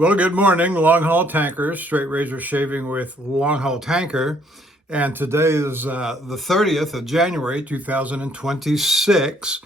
Well, good morning, Longhaultankers, straight razor shaving with Longhaultanker. And today is the 30th of January, 2026.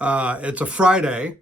It's a Friday,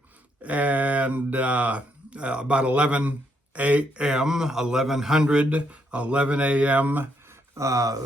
and about 11 a.m., 11 a.m.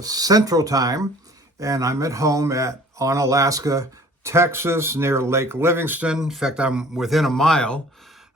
Central Time. And I'm at home on Alaska, Texas, near Lake Livingston. In fact, I'm within a mile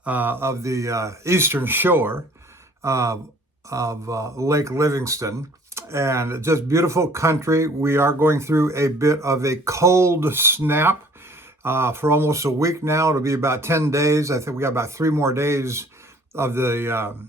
of the eastern shore of Lake Livingston, and just beautiful country. We are going through a bit of a cold snap for almost a week now. It'll be about 10 days. I think we got about 3 more days of the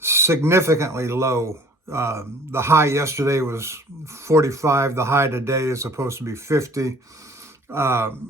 significantly low. The high yesterday was 45. The high today is supposed to be 50.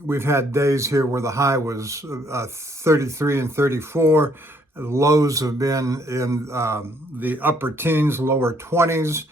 We've had days here where the high was 33 and 34. Lows have been in the upper teens, lower 20s.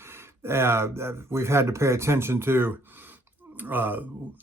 We've had to pay attention to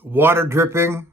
water dripping,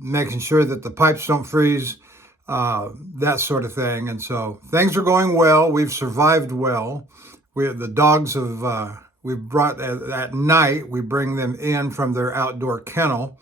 making sure that the pipes don't freeze, that sort of thing. And so things are going well. We've survived well. The dogs have, we've brought at night, we bring them in from their outdoor kennel,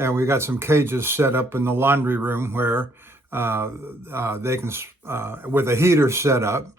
and we got some cages set up in the laundry room where they can, with a heater set up.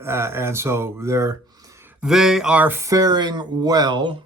And so they are faring well.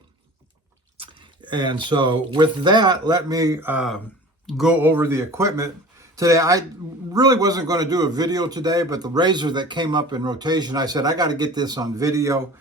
And so with that, let me go over the equipment. Today, I really wasn't going to do a video today, but the razor that came up in rotation, I said, I got to get this on video.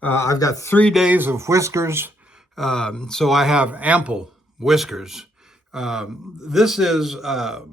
I've got 3 days of whiskers, so I have ample whiskers. This is the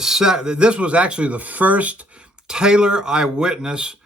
set. This was actually the first Taylor Eyewitness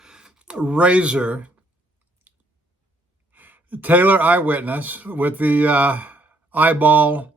razor. Taylor Eyewitness with the eyeball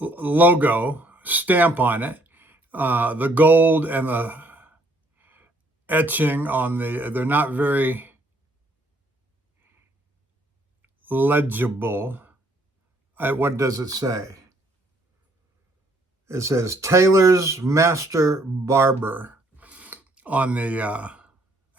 logo stamp on it, the gold and the etching on they're not very legible. What does it say? It says Taylor's Master Barber on the,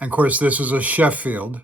and of course this is a Sheffield,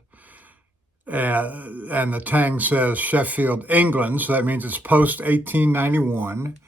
and the tang says Sheffield, England, so that means it's post 1891.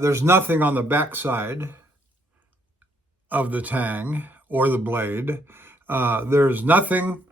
There's nothing on the backside of the tang or the blade. There's nothing.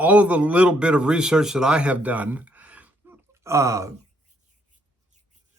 All of the little bit of research that I have done,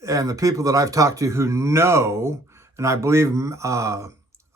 and the people that I've talked to who know, and I believe Matt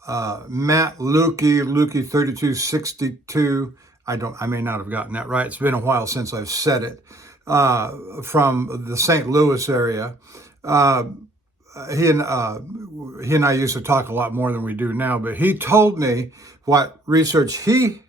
Lukey 3262. I may not have gotten that right. It's been a while since I've said it. From the St. Louis area. He and I used to talk a lot more than we do now, but he told me what research he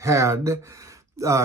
had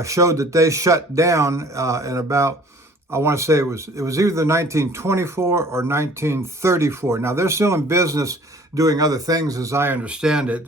showed that they shut down in about, I want to say it was either 1924 or 1934. Now they're still in business doing other things, as I understand it,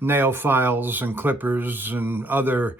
nail files and clippers and other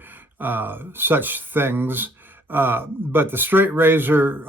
such things. But the straight razor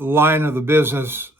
line of the business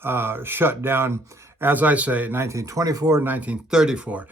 shut down, as I say, 1924, 1934.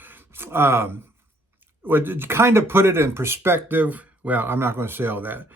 Would kind of put it in perspective. Well, I'm not going to say all that.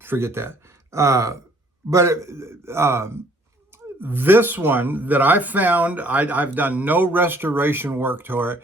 Forget that. This one that I found, I've done no restoration work to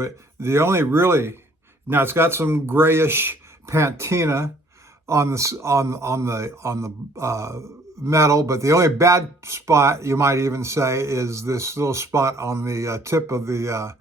it. The only really, now it's got some grayish patina on the metal, but the only bad spot, you might even say, is this little spot on the tip of the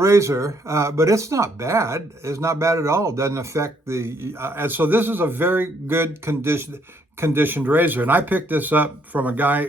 razor. But it's not bad. It's not bad at all. It doesn't affect the. And so this is a very good conditioned razor. And I picked this up from a guy.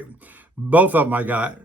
Both of them I got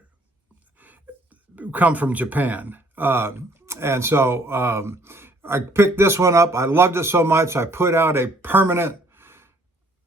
come from Japan, and so. I picked this one up. I loved it so much. I put out a permanent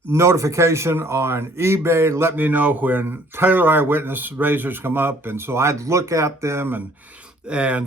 notification on eBay, let me know when Taylor Eyewitness razors come up. And so I'd look at them, and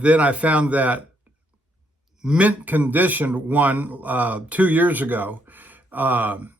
then I found that mint conditioned one 2 years ago, and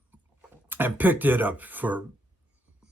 picked it up for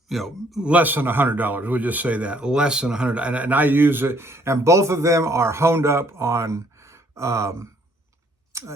less than $100. We'll just say that, less than $100. And I use it, and both of them are honed up on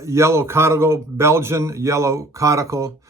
yellow codical, Belgian yellow codical,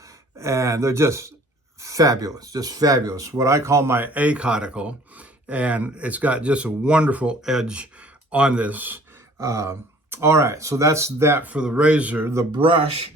and they're just fabulous, just fabulous. What I call my A codical, and it's got just a wonderful edge on this. All right, so that's that for the razor. The brush,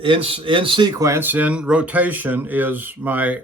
in sequence, in rotation, is my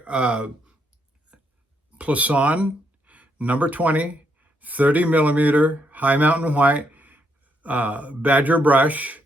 Plisson number 20, 30 millimeter High Mountain White Badger brush,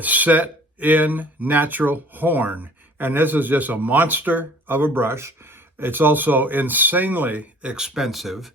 set in natural horn. And this is just a monster of a brush. It's also insanely expensive.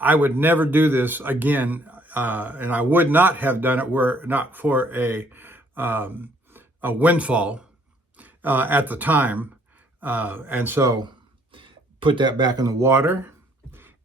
I would never do this again, and I would not have done it were it not for a windfall at the time. And so put that back in the water.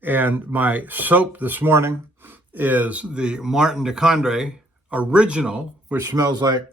And my soap this morning is the Martin de Condé original, which smells like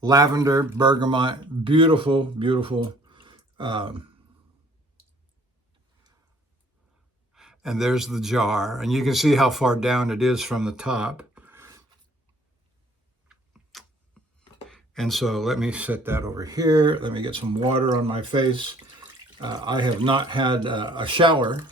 lavender, bergamot, beautiful, beautiful. And there's the jar, and you can see how far down it is from the top. And so let me set that over here. Let me get some water on my face. I have not had a shower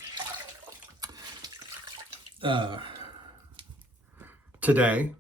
today.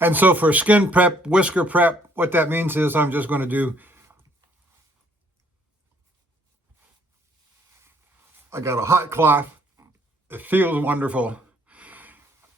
And so for skin prep, whisker prep, what that means is I'm just going to do, I got a hot cloth. It feels wonderful.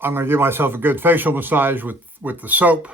I'm going to give myself a good facial massage with the soap,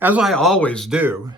as I always do.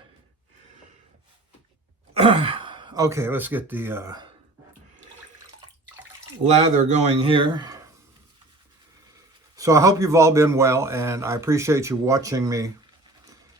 Okay, let's get the lather going here. So I hope you've all been well, and I appreciate you watching me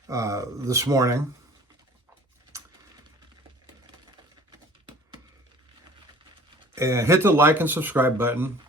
this morning. And hit the like and subscribe button.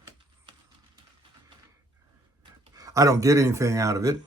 I don't get anything out of it.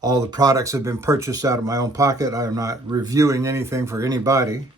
All the products have been purchased out of my own pocket. I am not reviewing anything for anybody.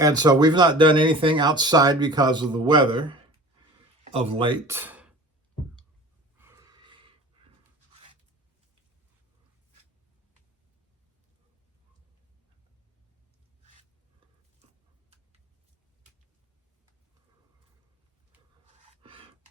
And so we've not done anything outside because of the weather of late.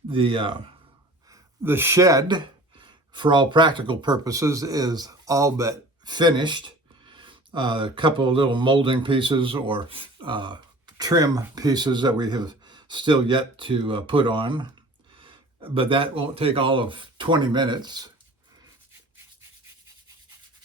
The shed, for all practical purposes, is all but finished. A couple of little molding pieces or trim pieces that we have still yet to put on, but that won't take all of 20 minutes.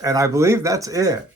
And I believe that's it.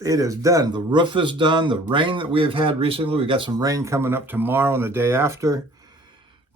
It is done. The roof is done. The rain that we have had recently, we got some rain coming up tomorrow and the day after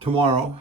tomorrow.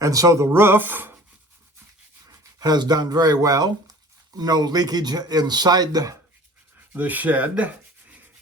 And so the roof has done very well. No leakage inside the shed.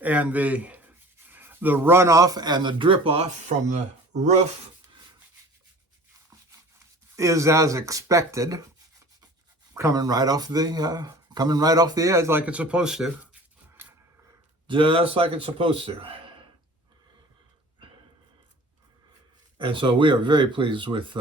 And the runoff and the drip off from the roof is as expected, coming right off the edge like it's supposed to. Just like it's supposed to. And so we are very pleased with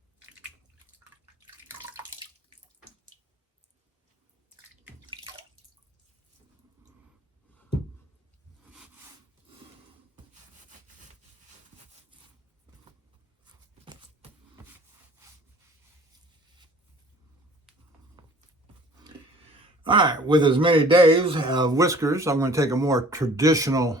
All right, with as many days of whiskers, I'm going to take a more traditional,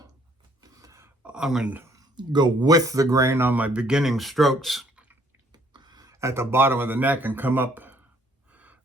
I'm going to go with the grain on my beginning strokes at the bottom of the neck and come up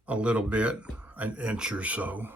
a little bit, an inch or so.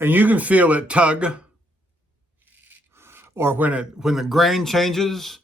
And you can feel it tug, or when the grain changes,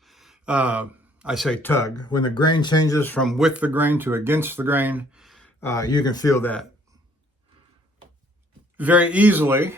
I say tug. When the grain changes from with the grain to against the grain, you can feel that very easily.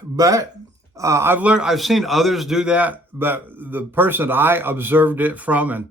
But I've seen others do that, but the person I observed it from and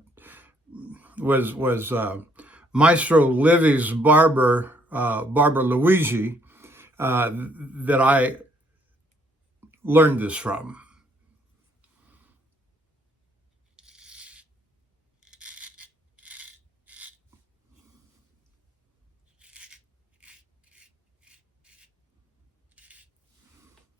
was Maestro Livy's barber, Barber Luigi, that I learned this from.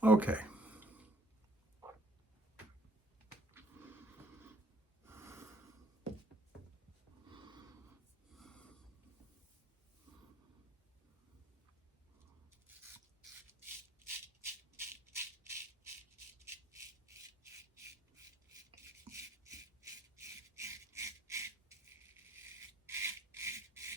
Okay.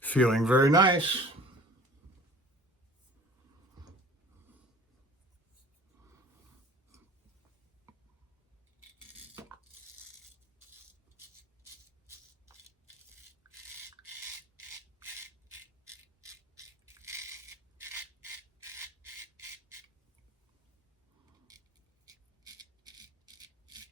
Feeling very nice.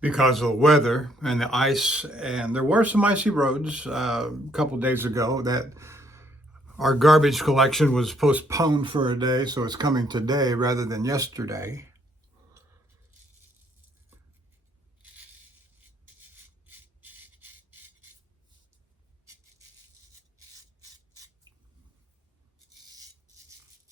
Because of the weather and the ice, and there were some icy roads a couple days ago that our garbage collection was postponed for a day, so it's coming today rather than yesterday.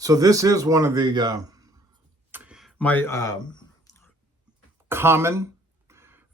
So this is one of the my common,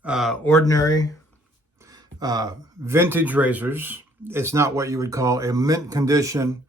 ordinary, vintage razors. It's not what you would call a mint condition.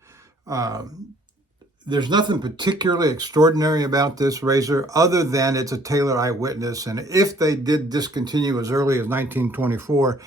There's nothing particularly extraordinary about this razor other than it's a Taylor Eyewitness. And if they did discontinue as early as 1924,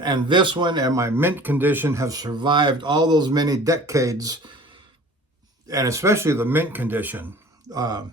and this one and my mint condition have survived all those many decades, and especially the mint condition. And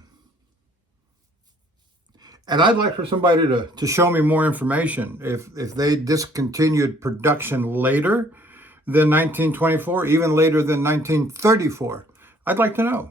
I'd like for somebody to show me more information. If they discontinued production later than 1924, even later than 1934, I'd like to know.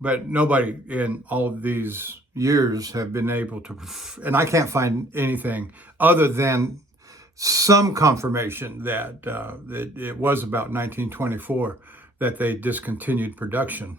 But nobody in all of these years have been able to, and I can't find anything other than some confirmation that it was about 1924 that they discontinued production.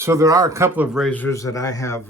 So there are a couple of razors that I have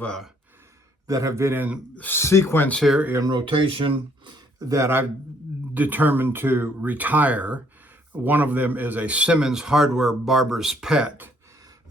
that have been in sequence here in rotation that I've determined to retire. One of them is a Simmons Hardware Barber's Pet,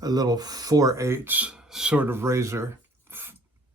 a little 4/8 sort of razor,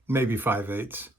maybe 5/8.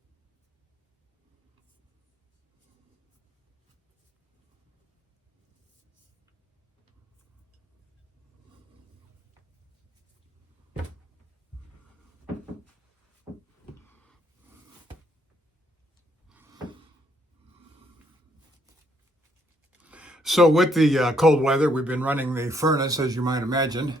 So with the cold weather, we've been running the furnace, as you might imagine,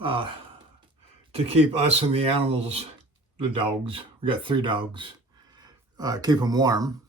to keep us and the animals, the dogs, we got 3 dogs, keep them warm.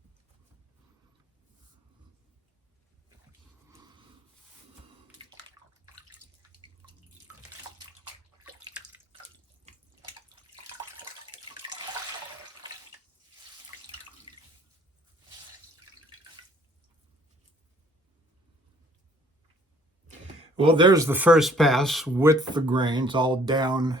Well, there's the first pass with the grains all down,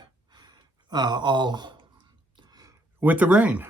all with the grain.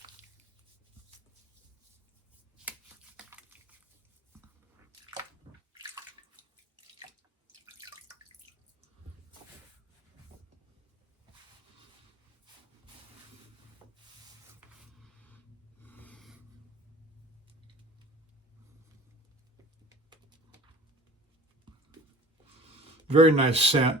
Very nice scent.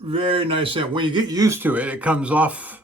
Very nice scent. When you get used to it, it comes off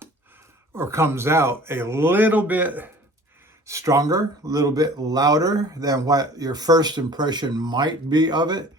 or comes out a little bit stronger, a little bit louder than what your first impression might be of it.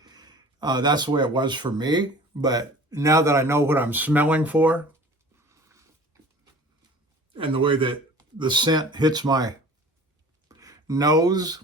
That's the way it was for me. But now that I know what I'm smelling for and the way that the scent hits my nose,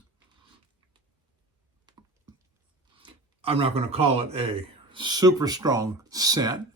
I'm not going to call it a super strong scent,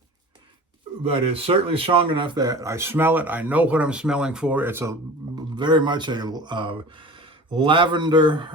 but it's certainly strong enough that I smell it. I know what I'm smelling for. It's a very much a lavender,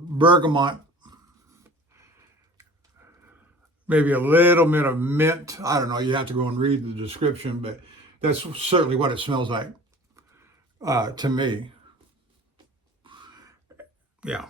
bergamot, maybe a little bit of mint. I don't know. You have to go and read the description, but that's certainly what it smells like to me. Yeah.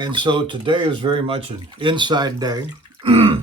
And so today is very much an inside day. And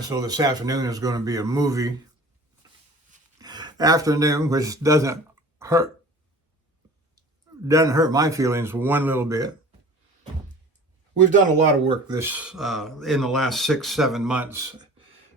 so this afternoon is going to be a movie afternoon, which doesn't hurt my feelings one little bit. We've done a lot of work this in the last 6-7 months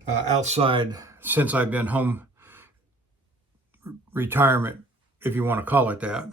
outside since I've been home retirement, if you want to call it that.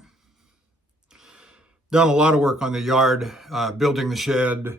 Done a lot of work on the yard, building the shed,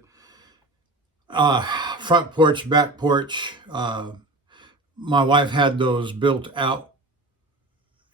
front porch, back porch. My wife had those built out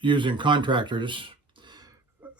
using contractors,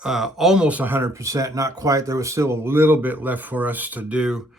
almost 100%, not quite. There was still a little bit left for us to do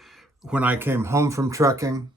when I came home from trucking.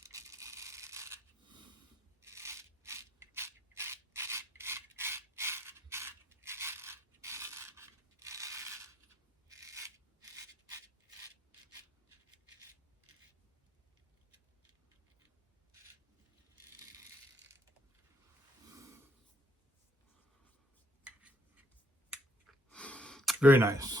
Very nice.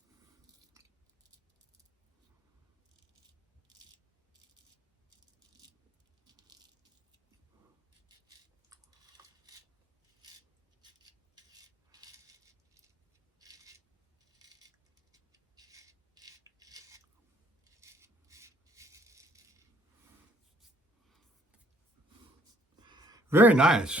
Very nice.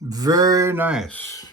Very nice.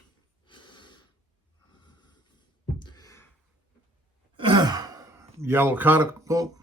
Yellow cuticle.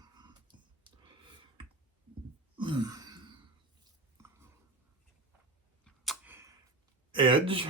Edge.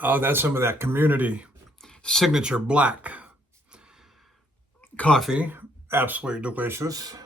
Oh, that's some of that community signature black coffee. Absolutely delicious.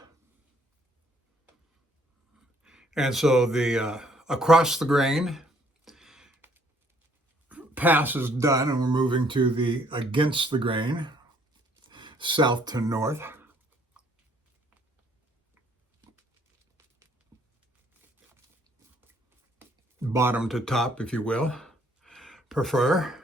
And so the across the grain pass is done, and we're moving to the against the grain, south to north. Bottom to top, if you will, prefer.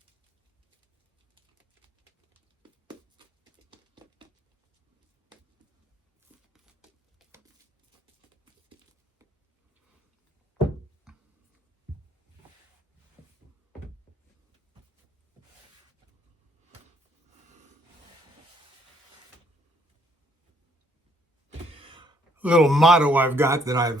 Little motto I've got that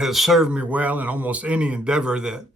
has served me well in almost any endeavor that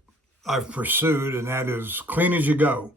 I've pursued, and that is clean as you go.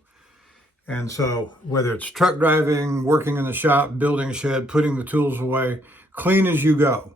And so whether it's truck driving, working in the shop, building a shed, putting the tools away, clean as you go.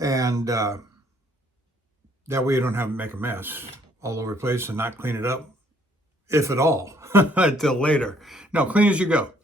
And that way you don't have to make a mess all over the place and not clean it up, if at all, until later. No, clean as you go.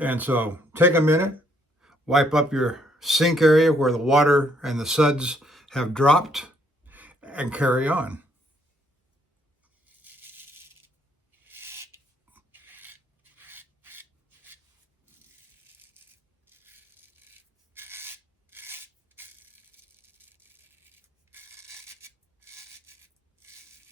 And so take a minute, wipe up your sink area where the water and the suds have dropped, and carry on.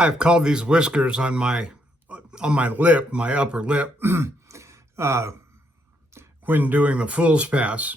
I've called these whiskers on my lip, my upper lip, uh, when doing the fool's pass.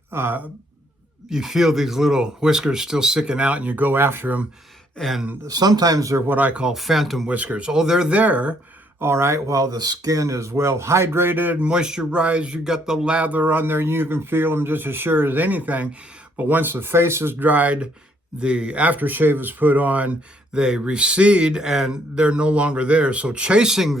You feel these little whiskers still sticking out and you go after them. And sometimes they're what I call phantom whiskers. Oh, they're there, all right, while the skin is well hydrated, moisturized, you got the lather on there, you can feel them just as sure as anything. But once the face is dried, the aftershave is put on, they recede and they're no longer there. So chasing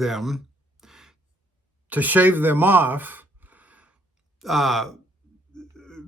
them to shave them off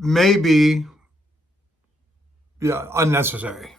may be unnecessary.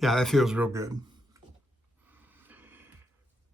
Yeah, that feels real good.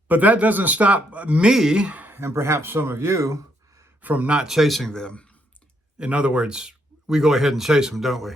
But that doesn't stop me, and perhaps some of you, from not chasing them. In other words, we go ahead and chase them, don't we?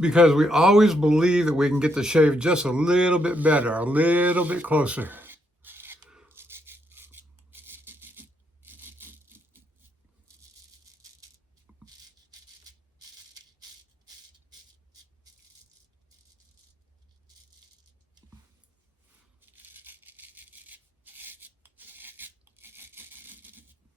Because we always believe that we can get the shave just a little bit better, a little bit closer.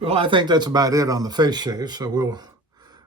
Well, I think that's about it on the face shave, so we'll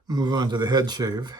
move on to the head shave.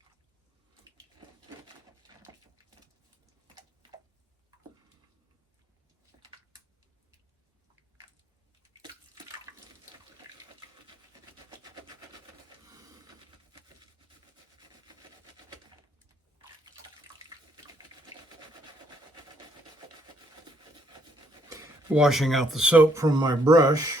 washing out the soap from my brush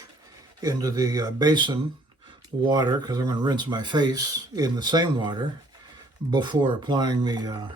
into the basin water, because I'm going to rinse my face in the same water before applying the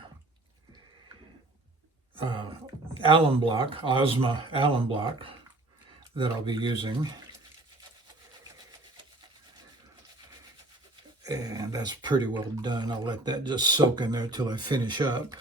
alum block, Ozma alum block, that I'll be using. And that's pretty well done. I'll let that just soak in there till I finish up.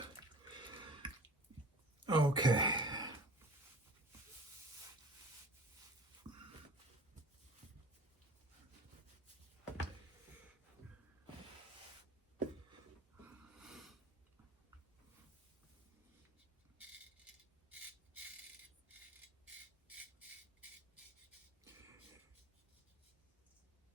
Okay.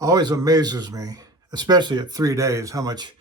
Always amazes me, especially at 3 days, how much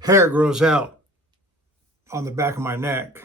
hair grows out on the back of my neck.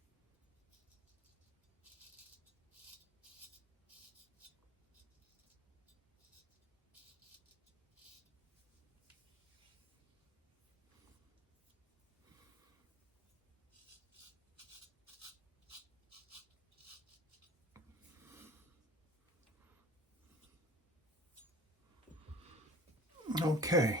Okay.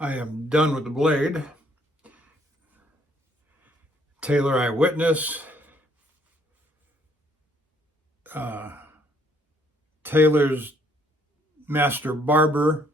I am done with the blade. Taylor Eyewitness. Taylor's Master Barber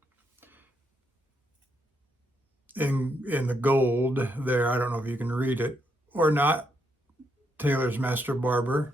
in the gold there. I don't know if you can read it or not. Taylor's Master Barber.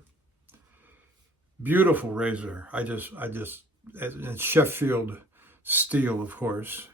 Beautiful razor. And Sheffield steel, of course.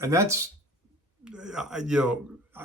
And that's,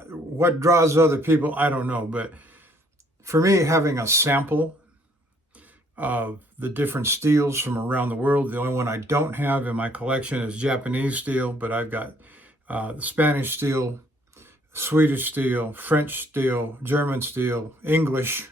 what draws other people, I don't know. But for me, having a sample of the different steels from around the world, the only one I don't have in my collection is Japanese steel, but I've got the Spanish steel, Swedish steel, French steel, German steel, English,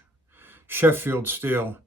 Sheffield steel,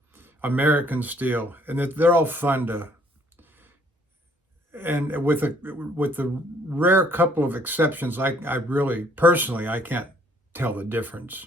American steel, and they're all fun to. And with the rare couple of exceptions, I really personally I can't tell the difference,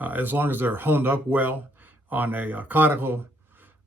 as long as they're honed up well on a conical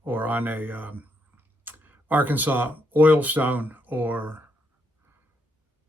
or on a Arkansas oilstone or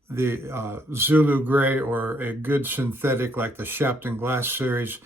the Zulu gray or a good synthetic like the Shapton Glass series.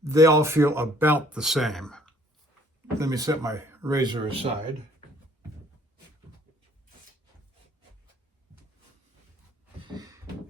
They all feel about the same. Let me set my razor aside.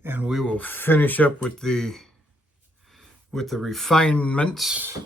And we will finish up with the with the refinements.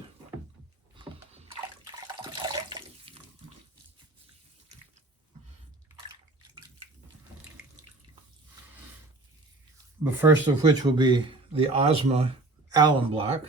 The first of which will be the Ozma alum block.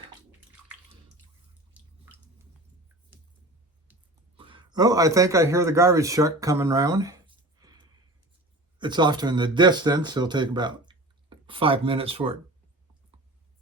Oh, I think I hear the garbage truck coming around. It's off in the distance. It'll take about 5 minutes for it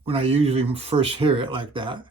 when I usually first hear it like that.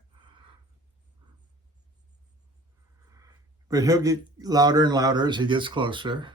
But he'll get louder and louder as he gets closer.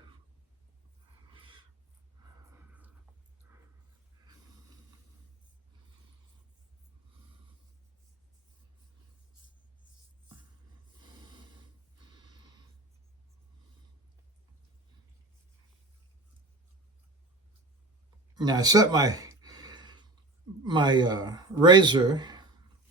Now I set my razor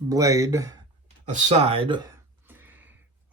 blade aside,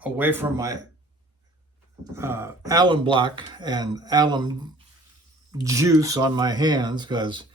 away from my alum block and alum juice on my hands, because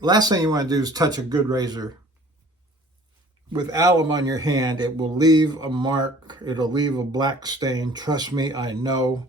last thing you want to do is touch a good razor with alum on your hand. It will leave a mark. It'll leave a black stain. Trust me, I know.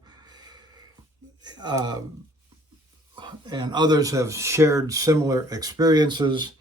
And others have shared similar experiences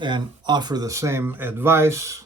and offer the same advice,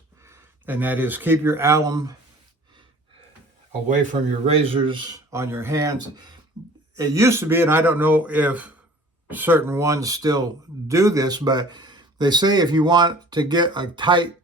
and that is keep your alum away from your razors on your hands. It used to be, and I don't know if certain ones still do this, but they say if you want to get a tight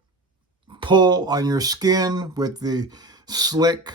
pull on your skin with the slick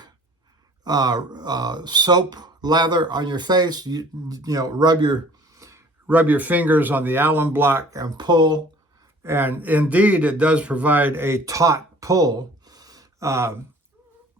soap lather on your face, you know, rub your fingers on the alum block and pull, and indeed it does provide a taut pull. But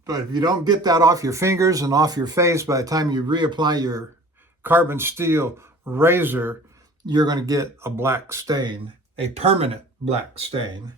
if you don't get that off your fingers and off your face, by the time you reapply your carbon steel razor, you're going to get a black stain, a permanent black stain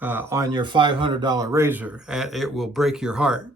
on your $500 razor, and it will break your heart.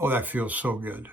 Oh, that feels so good.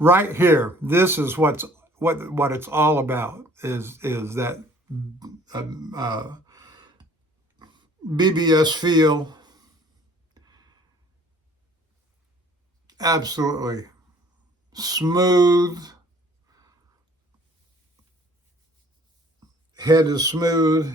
Right here, this is what it's all about, is that BBS feel. Absolutely smooth. Head is smooth.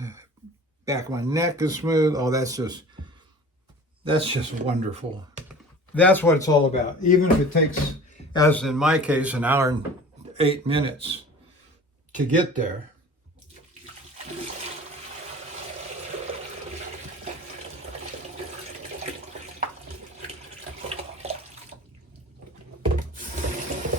Back of my neck is smooth. Oh, that's just wonderful. That's what it's all about. Even if it takes, as in my case, an hour and 8 minutes to get there.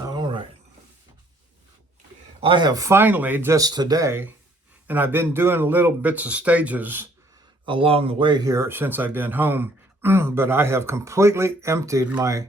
All right. I have finally, just today, and I've been doing little bits of stages along the way here since I've been home, but I have completely emptied my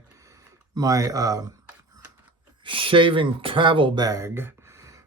shaving travel bag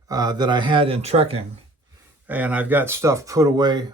that I had in trekking, and I've got stuff put away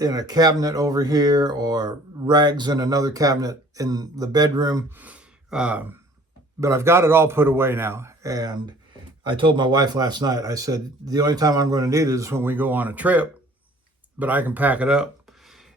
in a cabinet over here, or rags in another cabinet in the bedroom. But I've got it all put away now. And I told my wife last night, I said, the only time I'm going to need it is when we go on a trip, but I can pack it up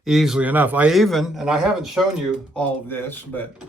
easily enough. And I haven't shown you all of this, but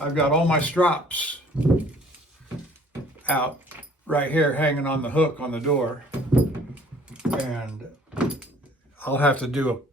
I've got all my strops out right here hanging on the hook on the door. And I'll have to do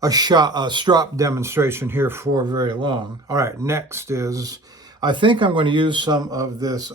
a strop demonstration here for very long. All right, next is, I think I'm going to use some of this,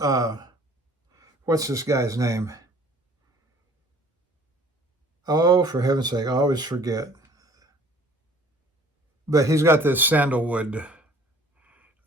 what's this guy's name? Oh, for heaven's sake, I always forget. But he's got this sandalwood,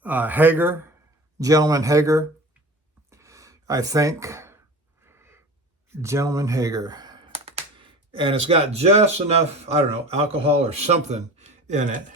Hager, Gentleman Hager, I think. Gentleman Hager. And it's got just enough, I don't know, alcohol or something in it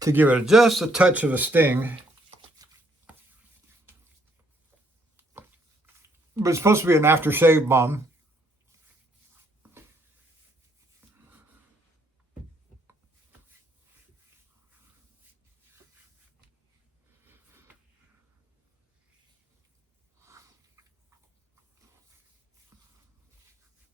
to give it just a touch of a sting. But it's supposed to be an aftershave balm.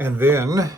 And then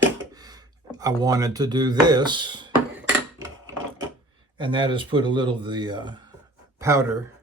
I wanted to do this, and that is put a little of the powder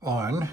on.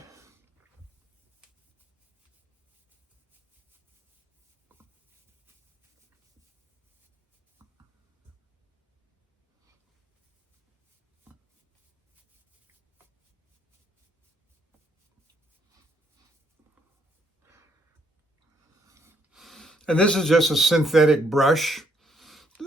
And this is just a synthetic brush.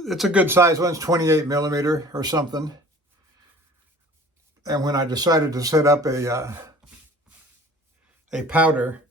It's a good size one. It's 28 millimeter or something. And when I decided to set up a powder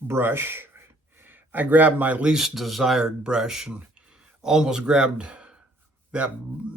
brush, I grabbed my least desired brush and almost grabbed that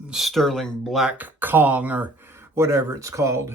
sterling black Kong or whatever it's called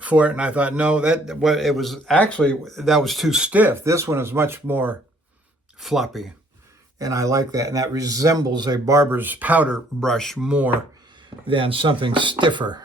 for it. And I thought, no, that was too stiff. This one is much more floppy. And I like that. And that resembles a barber's powder brush more than something stiffer.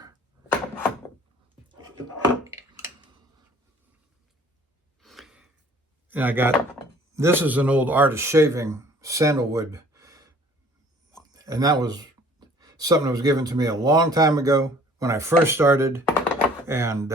And I got, this is an old Art of Shaving sandalwood. And that was something that was given to me a long time ago when I first started. And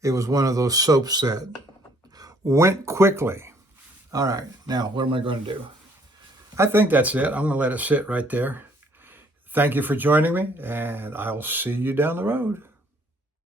it was one of those soaps that went quickly. All right, now what am I going to do? I think that's it. I'm going to let it sit right there. Thank you for joining me, and I'll see you down the road.